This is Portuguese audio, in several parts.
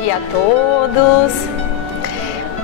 dia a todos.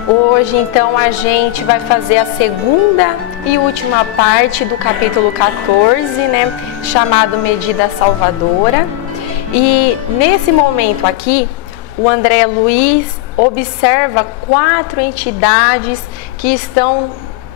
Hoje então a gente vai fazer a segunda e última parte do capítulo 14, chamado Medida Salvadora. E nesse momento aqui, o André Luiz observa 4 entidades que estão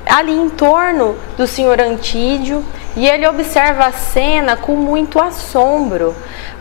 ali em torno do senhor Antídio, e ele observa a cena com muito assombro,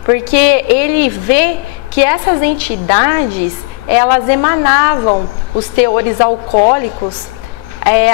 porque ele vê que essas entidades, elas emanavam os teores alcoólicos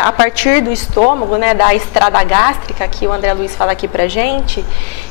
a partir do estômago, da estrada gástrica, que o André Luiz fala aqui pra gente,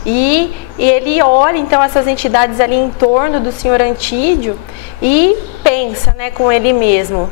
e ele olha então essas entidades ali em torno do senhor Antídio e pensa com ele mesmo: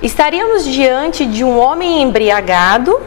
estaríamos diante de um homem embriagado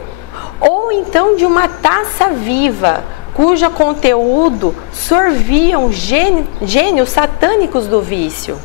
ou então de uma taça viva, cujo conteúdo sorviam gênios satânicos do vício.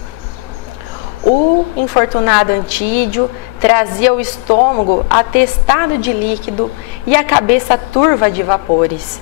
O infortunado Antídio trazia o estômago atestado de líquido e a cabeça turva de vapores.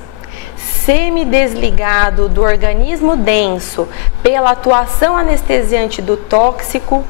Semi-desligado do organismo denso pela atuação anestesiante do tóxico,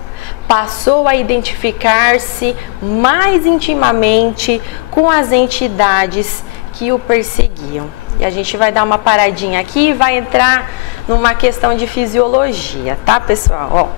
passou a identificar-se mais intimamente com as entidades que o perseguiam. E a gente vai dar uma paradinha aqui e vai entrar numa questão de fisiologia, tá, pessoal?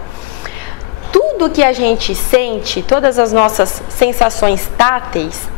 Tudo que a gente sente, todas as nossas sensações táteis,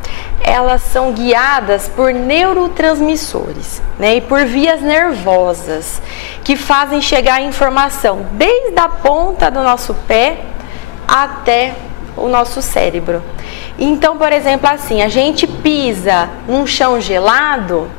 elas são guiadas por neurotransmissores, e por vias nervosas, que fazem chegar a informação desde a ponta do nosso pé até o nosso cérebro. Então, por exemplo, assim, a gente pisa num chão gelado,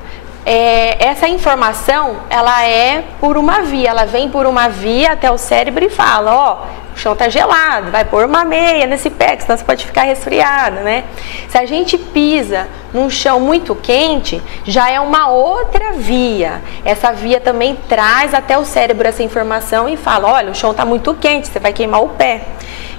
essa informação, ela é por uma via, ela vem por uma via até o cérebro e fala: o chão tá gelado, vai pôr uma meia nesse pé, que senão você pode ficar resfriado, Se a gente pisa num chão muito quente, já é uma outra via. Essa via também traz até o cérebro essa informação e fala: olha, o chão tá muito quente, você vai queimar o pé.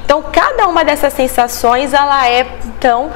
Então, cada uma dessas sensações, ela é, então,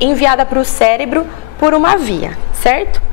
enviada para o cérebro por uma via, certo?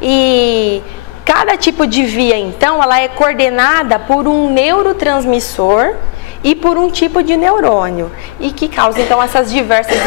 E cada tipo de via, então, ela é coordenada por um neurotransmissor e por um tipo de neurônio, e que causa, então, essas diversas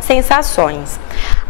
sensações.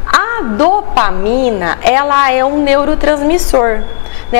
A dopamina, ela é um neurotransmissor,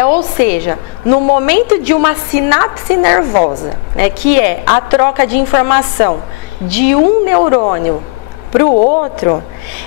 ou seja, no momento de uma sinapse nervosa, que é a troca de informação de um neurônio para o outro,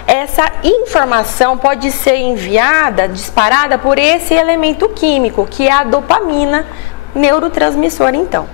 essa informação pode ser enviada, disparada por esse elemento químico, que é a dopamina, neurotransmissor, então.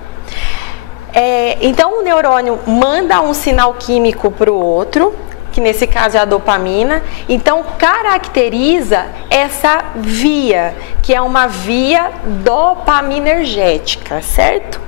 Então, o neurônio manda um sinal químico para o outro, que nesse caso é a dopamina, então caracteriza essa via, que é uma via dopaminergética, certo?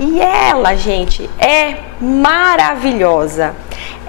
E ela, gente, é maravilhosa.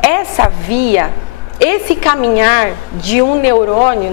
Essa via, esse caminhar de um neurônio,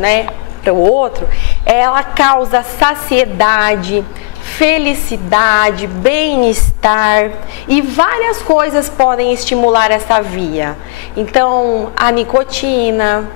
para o outro, ela causa saciedade, felicidade, bem-estar, e várias coisas podem estimular essa via. Então, a nicotina,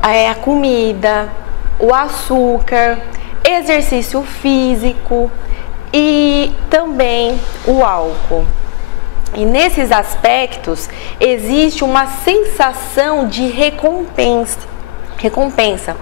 a comida, o açúcar, exercício físico e também o álcool. E nesses aspectos existe uma sensação de recompensa.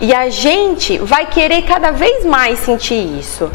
E a gente vai querer cada vez mais sentir isso.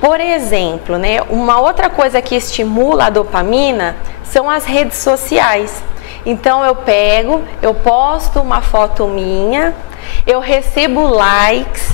Por exemplo, uma outra coisa que estimula a dopamina são as redes sociais. Então eu posto uma foto minha, eu recebo likes,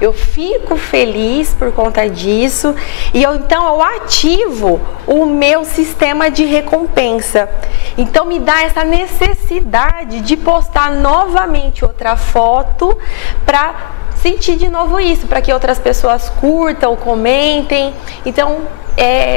eu fico feliz por conta disso, e então eu ativo o meu sistema de recompensa. Então me dá essa necessidade de postar novamente outra foto para sentir de novo isso, para que outras pessoas curtam, comentem. Então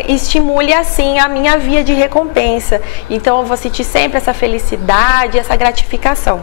estimule assim a minha via de recompensa. Então eu vou sentir sempre essa felicidade, essa gratificação.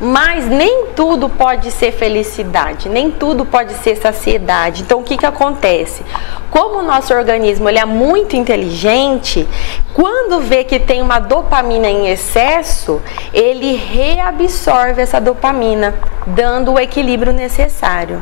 Mas nem tudo pode ser felicidade, nem tudo pode ser saciedade. Então, o que acontece? Como o nosso organismo ele é muito inteligente, quando vê que tem uma dopamina em excesso, ele reabsorve essa dopamina, dando o equilíbrio necessário.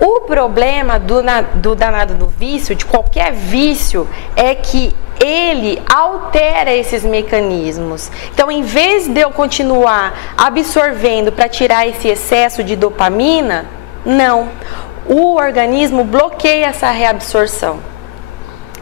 O problema do danado do vício, de qualquer vício, é que ele altera esses mecanismos. Então, em vez de eu continuar absorvendo para tirar esse excesso de dopamina, não. O organismo bloqueia essa reabsorção.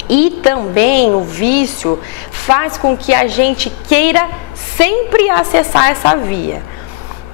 E também o vício faz com que a gente queira sempre acessar essa via.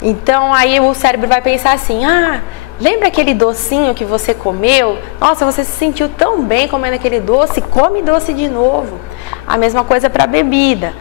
Então, aí o cérebro vai pensar assim, lembra aquele docinho que você comeu? Nossa, você se sentiu tão bem comendo aquele doce, come doce de novo. A mesma coisa para a bebida.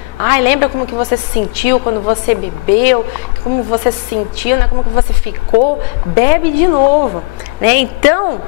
Lembra como que você se sentiu quando você bebeu? Como você se sentiu, né? Como que você ficou? Bebe de novo, né? Então,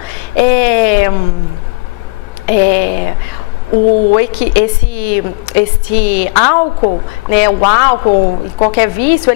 esse álcool, né, o álcool e qualquer vício,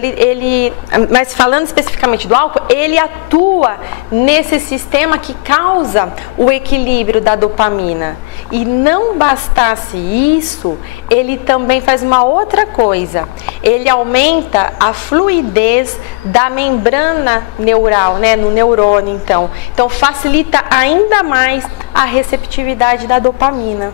mas falando especificamente do álcool, ele atua nesse sistema que causa o equilíbrio da dopamina. E não bastasse isso, ele também faz uma outra coisa. Ele aumenta a fluidez da membrana neural, né, no neurônio, então facilita ainda mais a receptividade da dopamina.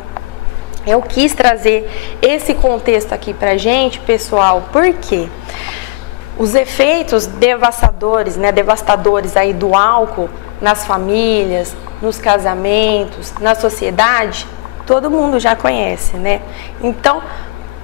Eu quis trazer esse contexto aqui pra gente, pessoal, porque os efeitos devastadores, né, aí do álcool nas famílias, nos casamentos, na sociedade, todo mundo já conhece, né? Então,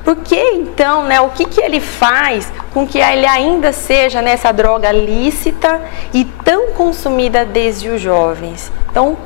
por que então, né, o que ele faz com que ele ainda seja nessa droga lícita e tão consumida desde os jovens? Então,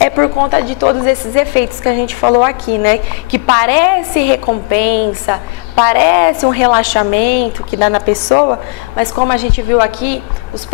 é por conta de todos esses efeitos que a gente falou aqui, né? Que parece recompensa, parece um relaxamento que dá na pessoa, mas como a gente viu aqui, os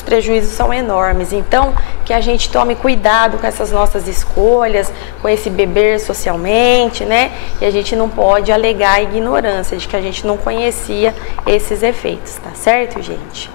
prejuízos são enormes. Então, que a gente tome cuidado com essas nossas escolhas, com esse beber socialmente, né? E a gente não pode alegar a ignorância de que a gente não conhecia esses efeitos, tá certo, gente?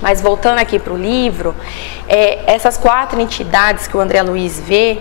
Mas voltando aqui para o livro, essas 4 entidades que o André Luiz vê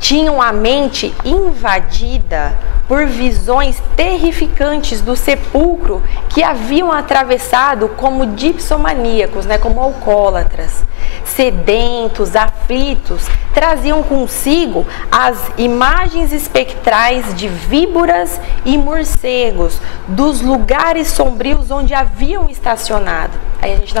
tinham a mente invadida por visões terrificantes do sepulcro que haviam atravessado como dipsomaníacos, né, como alcoólatras. Sedentos, aflitos, traziam consigo as imagens espectrais de víboras e morcegos dos lugares sombrios onde haviam estacionado. Aí a gente dá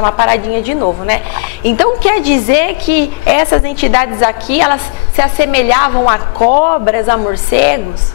uma paradinha de novo, né? Então quer dizer que essas entidades aqui, elas se assemelhavam a cobras, a morcegos?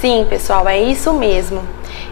Sim, pessoal, é isso mesmo.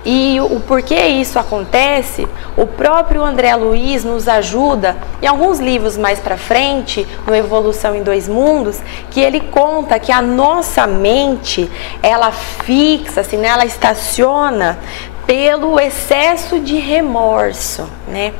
E o porquê isso acontece, o próprio André Luiz nos ajuda em alguns livros mais para frente, no Evolução em Dois Mundos, que ele conta que a nossa mente, ela fixa, assim, né, ela estaciona pelo excesso de remorso, né?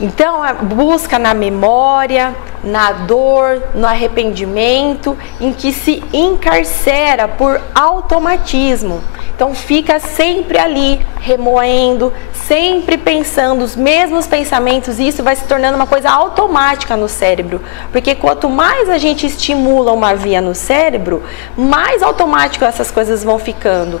Então, busca na memória, na dor, no arrependimento, em que se encarcera por automatismo. Então, fica sempre ali, remoendo, sempre pensando os mesmos pensamentos, e isso vai se tornando uma coisa automática no cérebro. Porque quanto mais a gente estimula uma via no cérebro, mais automático essas coisas vão ficando.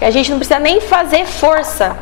E a gente não precisa nem fazer força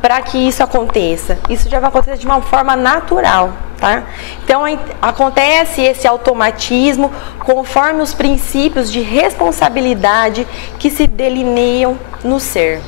para que isso aconteça. Isso já vai acontecer de uma forma natural, tá? Então, acontece esse automatismo conforme os princípios de responsabilidade que se delineiam no ser.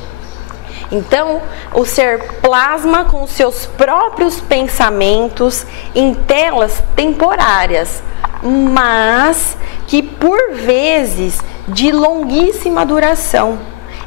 Então, o ser plasma com os seus próprios pensamentos em telas temporárias, mas que por vezes de longuíssima duração,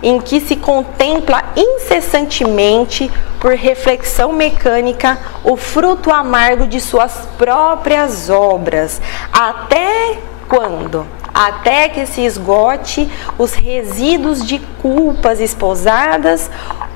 em que se contempla incessantemente, por reflexão mecânica, o fruto amargo de suas próprias obras. Até quando? Até que se esgote os resíduos de culpas esposadas,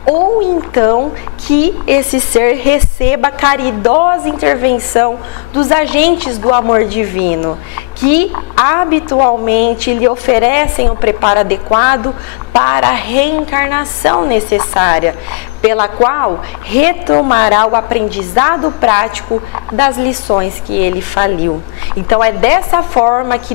ou então que esse ser receba caridosa intervenção dos agentes do amor divino, que habitualmente lhe oferecem o preparo adequado para a reencarnação necessária, pela qual retomará o aprendizado prático das lições que ele faliu. Então é dessa forma que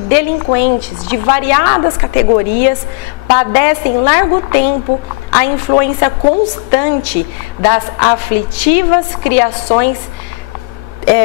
delinquentes de variadas categorias padecem largo tempo a influência constante das aflitivas criações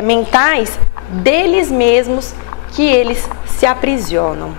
mentais deles mesmos que eles se aprisionam.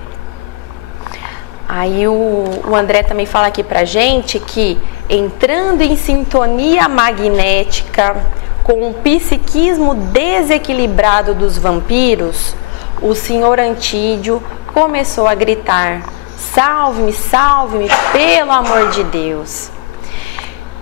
Aí o André também fala aqui pra gente que entrando em sintonia magnética com o psiquismo desequilibrado dos vampiros, o senhor Antídio começou a gritar: salve-me, salve-me, pelo amor de Deus.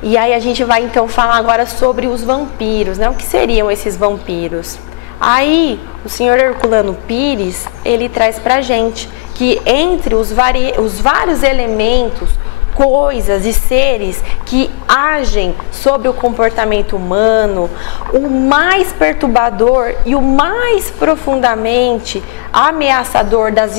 E aí a gente vai então falar agora sobre os vampiros, né? O que seriam esses vampiros? Aí o senhor Herculano Pires, ele traz pra gente que entre os vários elementos, coisas e seres que agem sobre o comportamento humano, o mais perturbador e o mais profundamente ameaçador das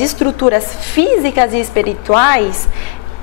estruturas físicas e espirituais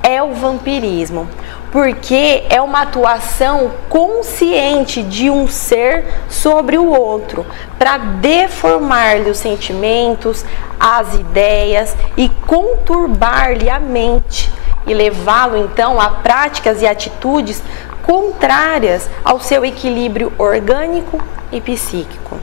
é o vampirismo, porque é uma atuação consciente de um ser sobre o outro, para deformar-lhe os sentimentos, as ideias e conturbar-lhe a mente e levá-lo então a práticas e atitudes contrárias ao seu equilíbrio orgânico e psíquico.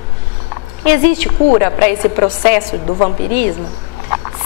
Existe cura para esse processo do vampirismo?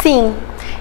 Sim.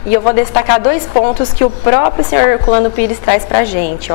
E eu vou destacar 2 pontos que o próprio senhor Herculano Pires traz para a gente.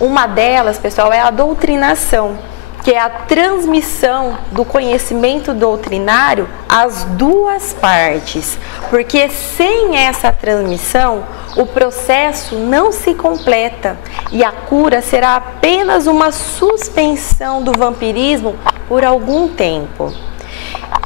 Uma delas, pessoal, é a doutrinação, que é a transmissão do conhecimento doutrinário às duas partes. Porque sem essa transmissão, o processo não se completa e a cura será apenas uma suspensão do vampirismo por algum tempo.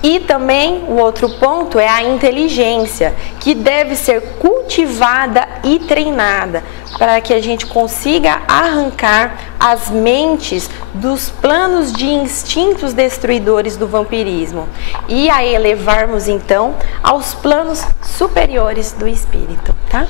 E também o outro ponto é a inteligência, que deve ser cultivada e treinada para que a gente consiga arrancar as mentes dos planos de instintos destruidores do vampirismo e a elevarmos então aos planos superiores do espírito, tá?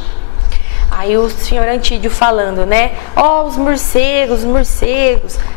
Aí o senhor Antídio falando, né? Os morcegos,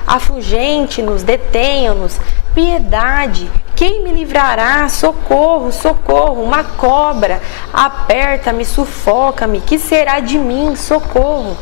afugente-nos, detenham-nos, piedade, quem me livrará? Socorro, socorro, uma cobra, aperta-me, sufoca-me, que será de mim? Socorro.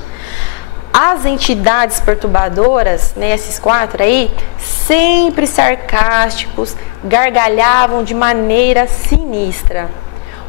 As entidades perturbadoras, né, esses 4 aí, sempre sarcásticos, gargalhavam de maneira sinistra.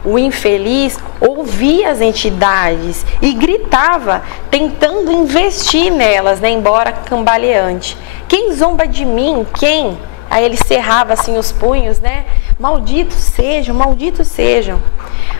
O infeliz ouvia as entidades e gritava, tentando investir nelas, né, embora cambaleante. Quem zomba de mim? Quem? Aí ele cerrava assim os punhos, né? Malditos sejam, malditos sejam.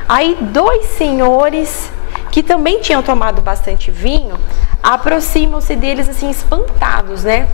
Aí 2 senhores que também tinham tomado bastante vinho aproximam-se deles assim espantados, né?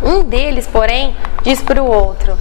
Um deles, porém, diz para o outro: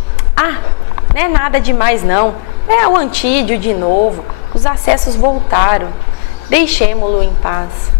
não é nada demais não. É o Antídio de novo. Os acessos voltaram. Deixemo-lo em paz.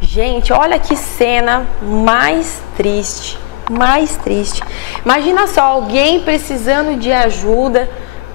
Gente, olha que cena mais triste. Mais triste. Imagina só, alguém precisando de ajuda,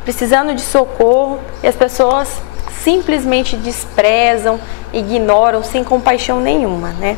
precisando de socorro, e as pessoas simplesmente desprezam, ignoram, sem compaixão nenhuma, né?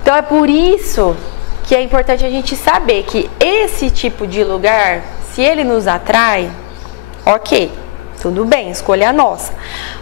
Então é por isso que é importante a gente saber que esse tipo de lugar, se ele nos atrai, ok, tudo bem, escolha nossa.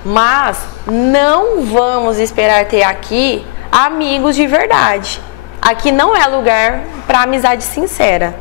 Mas não vamos esperar ter aqui amigos de verdade. Aqui não é lugar para amizade sincera.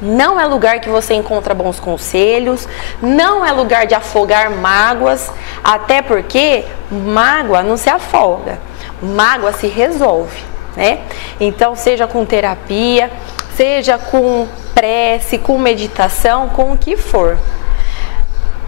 Não é lugar que você encontra bons conselhos. Não é lugar de afogar mágoas. Até porque mágoa não se afoga. Mágoa se resolve, né? Então, seja com terapia, seja com prece, com meditação, com o que for.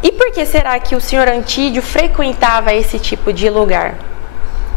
E por que será que o senhor Antídio frequentava esse tipo de lugar?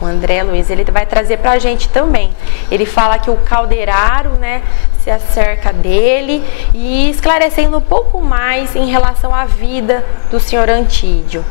O André Luiz, ele vai trazer pra gente também. Ele fala que o Calderaro, né, se acerca dele e esclarecendo um pouco mais em relação à vida do senhor Antídio.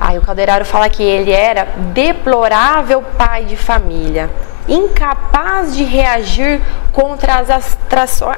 Aí o Calderaro fala que ele era deplorável pai de família, incapaz de reagir contra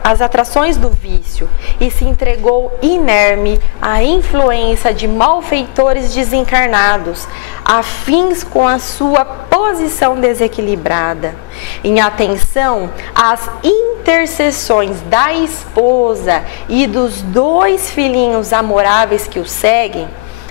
as atrações do vício e se entregou inerme à influência de malfeitores desencarnados, afins com a sua posição desequilibrada. Em atenção às intercessões da esposa e dos 2 filhinhos amoráveis que o seguem,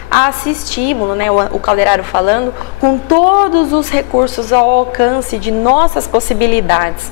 a estímulo, né, o Calderaro falando, com todos os recursos ao alcance de nossas possibilidades.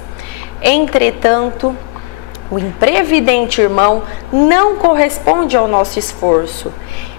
Entretanto, O imprevidente irmão não corresponde ao nosso esforço,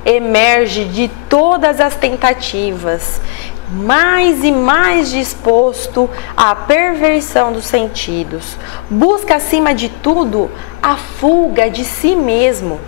emerge de todas as tentativas, mais e mais disposto à perversão dos sentidos, busca acima de tudo a fuga de si mesmo,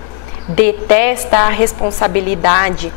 detesta a responsabilidade,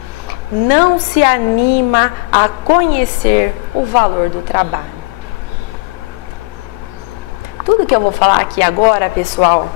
não se anima a conhecer o valor do trabalho. Tudo que eu vou falar aqui agora, pessoal,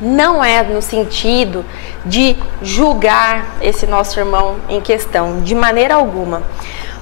não é no sentido de julgar esse nosso irmão em questão, de maneira alguma,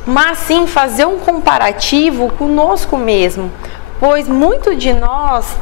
mas sim fazer um comparativo conosco mesmo, pois muitos de nós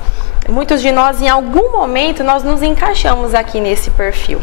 em algum momento nós nos encaixamos aqui nesse perfil.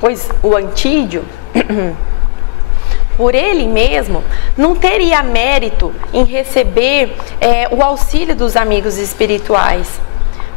Pois o Antídio, por ele mesmo, não teria mérito em receber o auxílio dos amigos espirituais,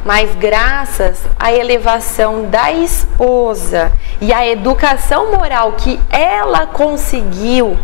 mas graças à elevação da esposa e à educação moral que ela conseguiu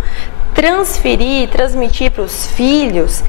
transmitir para os filhos,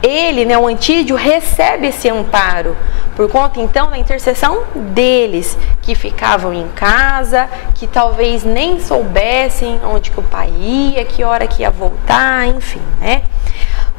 ele, o Antídio, recebe esse amparo por conta então da intercessão deles, que ficavam em casa, que talvez nem soubessem onde que o pai ia, que hora que ia voltar, enfim, né?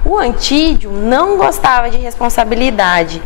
O Antídio não gostava de responsabilidade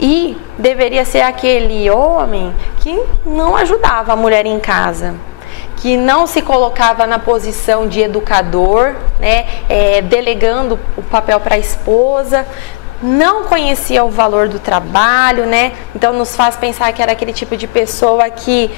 e deveria ser aquele homem que não ajudava a mulher em casa, que não se colocava na posição de educador, delegando o papel para a esposa, não conhecia o valor do trabalho, então nos faz pensar que era aquele tipo de pessoa que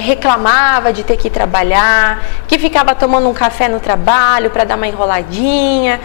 reclamava de ter que trabalhar, que ficava tomando um café no trabalho para dar uma enroladinha,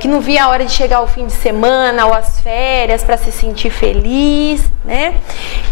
que não via a hora de chegar o fim de semana ou as férias para se sentir feliz,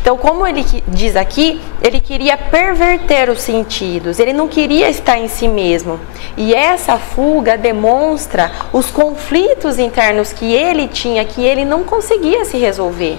Então, como ele diz aqui, ele queria perverter os sentidos, ele não queria estar em si mesmo. E essa fuga demonstra os conflitos internos que ele tinha, que ele não conseguia se resolver.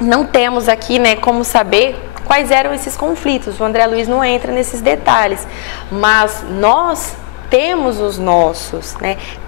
Não temos aqui, como saber quais eram esses conflitos. O André Luiz não entra nesses detalhes, mas nós temos os nossos,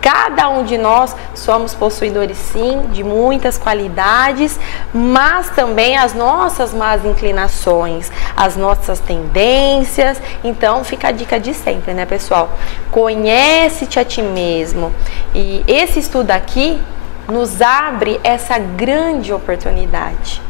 Cada um de nós somos possuidores, sim, de muitas qualidades, mas também as nossas más inclinações, as nossas tendências. Então, fica a dica de sempre, pessoal? Conhece-te a ti mesmo. E esse estudo aqui nos abre essa grande oportunidade,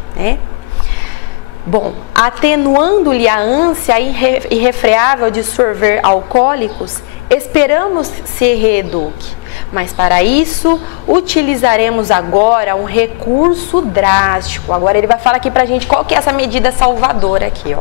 Bom, atenuando-lhe a ânsia irrefreável de sorver alcoólicos, esperamos se reeduque, mas para isso utilizaremos agora um recurso drástico. Agora ele vai falar aqui pra gente qual que é essa medida salvadora aqui,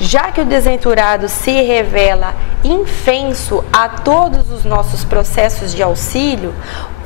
Já que o desventurado se revela infenso a todos os nossos processos de auxílio,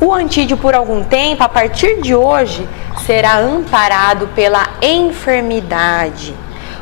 o Antídio, por algum tempo, a partir de hoje, será amparado pela enfermidade.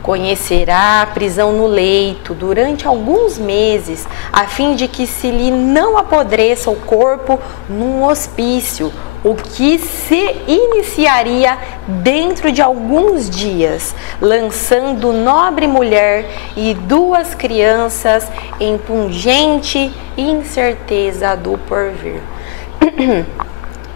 Conhecerá a prisão no leito durante alguns meses, a fim de que se lhe não apodreça o corpo num hospício, o que se iniciaria dentro de alguns dias, lançando nobre mulher e 2 crianças em pungente incerteza do porvir.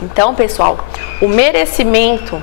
Então, pessoal, o merecimento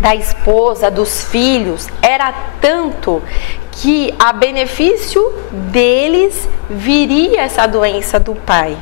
da esposa, dos filhos, era tanto que a benefício deles viria essa doença do pai.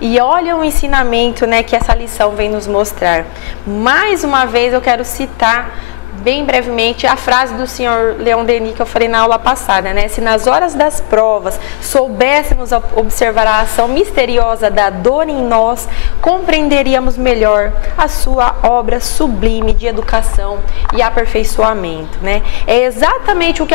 E olha o ensinamento, que essa lição vem nos mostrar. Mais uma vez eu quero citar bem brevemente a frase do senhor Leon Denis que eu falei na aula passada, Se nas horas das provas soubéssemos observar a ação misteriosa da dor em nós, compreenderíamos melhor a sua obra sublime de educação e aperfeiçoamento, É exatamente o que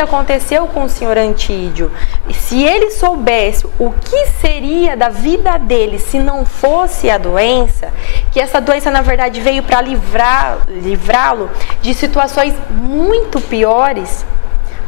aconteceu com o senhor Antídio. E se ele soubesse o que seria da vida dele se não fosse a doença, que essa doença na verdade veio para livrá-lo de situações muito piores,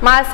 mas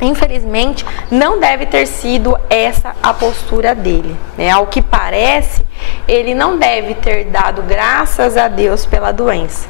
infelizmente não deve ter sido essa a postura dele, Ao que parece, ele não deve ter dado graças a Deus pela doença,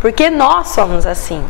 porque nós somos assim.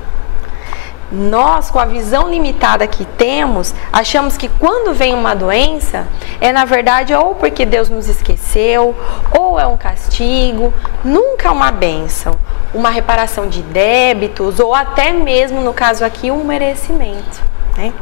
Nós, com a visão limitada que temos, achamos que quando vem uma doença, na verdade ou porque Deus nos esqueceu, ou é um castigo, nunca uma bênção, uma reparação de débitos, ou até mesmo, no caso aqui, um merecimento, né?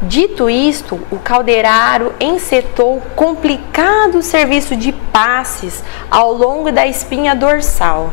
Dito isto, o caldeiraro encetou complicado serviço de passes ao longo da espinha dorsal.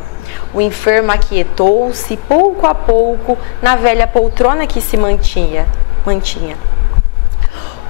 O enfermo aquietou-se pouco a pouco na velha poltrona que se mantinha.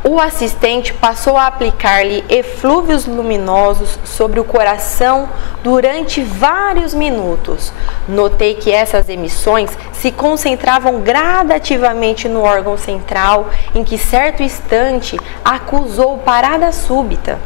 O assistente passou a aplicar-lhe eflúvios luminosos sobre o coração durante vários minutos. Notei que essas emissões se concentravam gradativamente no órgão central, em que certo instante acusou parada súbita.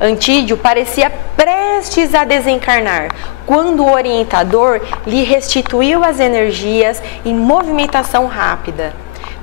Antídio parecia prestes a desencarnar, quando o orientador lhe restituiu as energias em movimentação rápida.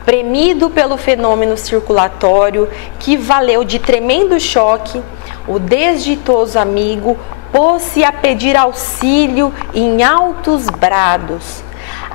Premido pelo fenômeno circulatório que valeu de tremendo choque, o desditoso amigo pôs-se a pedir auxílio em altos brados.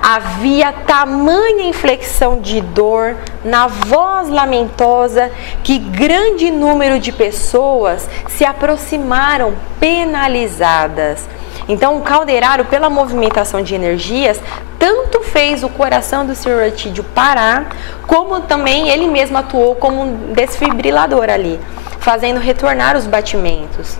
Havia tamanha inflexão de dor na voz lamentosa que grande número de pessoas se aproximaram penalizadas. Então, o caldeiraro, pela movimentação de energias, tanto fez o coração do Sr. Ortídio parar, como também ele mesmo atuou como um desfibrilador ali, fazendo retornar os batimentos.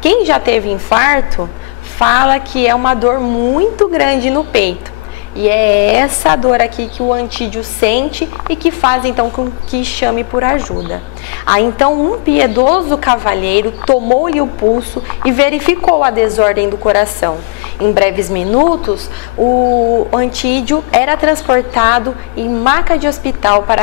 Quem já teve infarto fala que é uma dor muito grande no peito. E é essa dor aqui que o Antídio sente e que faz então com que chame por ajuda. Aí então um piedoso cavalheiro tomou-lhe o pulso e verificou a desordem do coração. Em breves minutos, o Antídio era transportado em maca de hospital para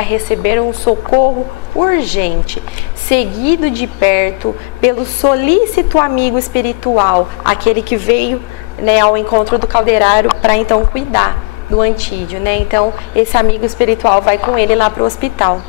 receber um socorro urgente, seguido de perto pelo solícito amigo espiritual, aquele que veio, né, ao encontro do caldeiraro para então cuidar do Antídio, né? Então esse amigo espiritual vai com ele lá para o hospital.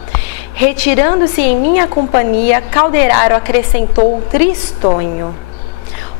Retirando-se em minha companhia, Caldeiraro acrescentou tristonho: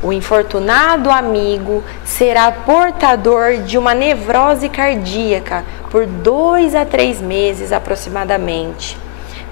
o infortunado amigo será portador de uma nevrose cardíaca por 2 a 3 meses aproximadamente.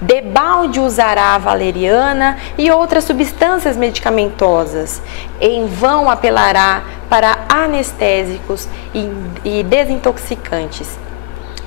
Debalde usará a valeriana e outras substâncias medicamentosas. Em vão apelará para anestésicos e desintoxicantes.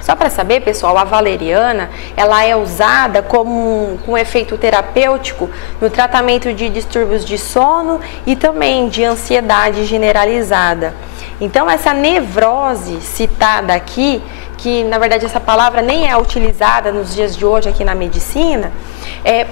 Só para saber, pessoal, a valeriana, ela é usada com efeito terapêutico no tratamento de distúrbios de sono e também de ansiedade generalizada. Então, essa nevrose citada aqui, que na verdade essa palavra nem é utilizada nos dias de hoje aqui na medicina,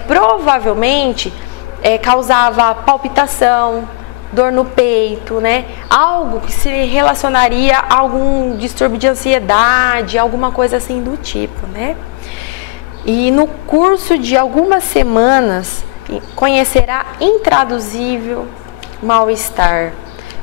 provavelmente causava palpitação, dor no peito, né? Algo que se relacionaria a algum distúrbio de ansiedade, alguma coisa assim do tipo, né? E no curso de algumas semanas conhecerá intraduzível mal-estar,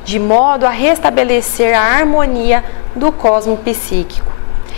de modo a restabelecer a harmonia do cosmo psíquico.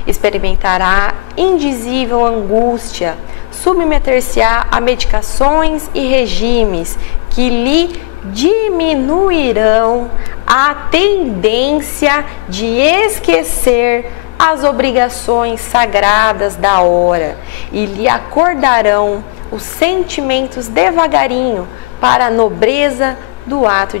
Experimentará indizível angústia, submeter-se-á a medicações e regimes que lhe diminuirão a tendência de esquecer as obrigações sagradas da hora e lhe acordarão os sentimentos devagarinho para a nobreza do ato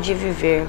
de viver.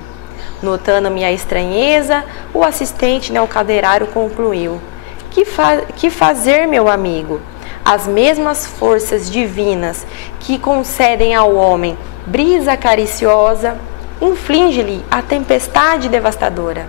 Notando minha estranheza, o assistente, o caldeiraro, concluiu: que fazer, meu amigo? As mesmas forças divinas que concedem ao homem brisa cariciosa, inflige-lhe a tempestade devastadora.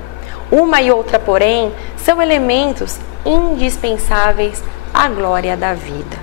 Uma e outra, porém, são elementos indispensáveis à glória da vida.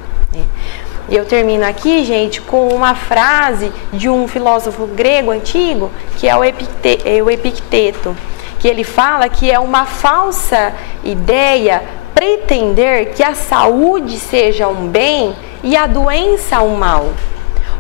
E eu termino aqui, gente, com uma frase de um filósofo grego antigo, que é o Epicteto, que ele fala que é uma falsa ideia pretender que a saúde seja um bem e a doença um mal.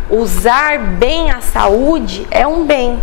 Usar bem a saúde é um bem,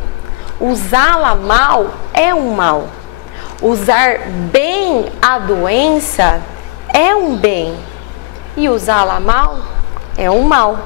usá-la mal é um mal. Usar bem a doença é um bem e usá-la mal é um mal.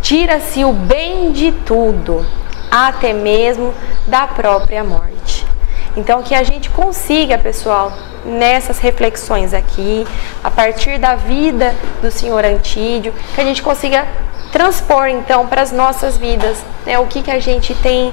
Tira-se o bem de tudo, até mesmo da própria morte. Então, que a gente consiga, pessoal, nessas reflexões aqui, a partir da vida do Senhor Antídio, que a gente consiga transpor, então, para as nossas vidas, né? O que a gente tem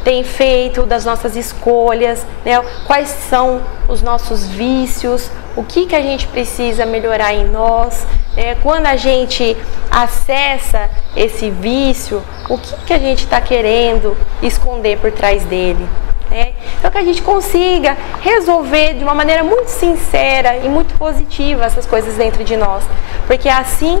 feito, das nossas escolhas, né? Quais são os nossos vícios, o que a gente precisa melhorar em nós, né? Quando a gente acessa esse vício, o que a gente está querendo esconder por trás dele, né? Então, que a gente consiga resolver de uma maneira muito sincera e muito positiva essas coisas dentro de nós, porque assim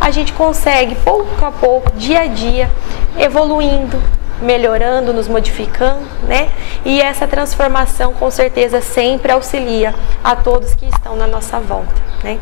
a gente consegue, pouco a pouco, dia a dia, evoluindo, melhorando, nos modificando, né? E essa transformação, com certeza, sempre auxilia a todos que estão na nossa volta, né?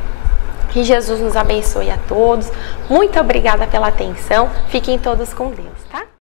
Que Jesus nos abençoe a todos. Muito obrigada pela atenção. Fiquem todos com Deus, tá?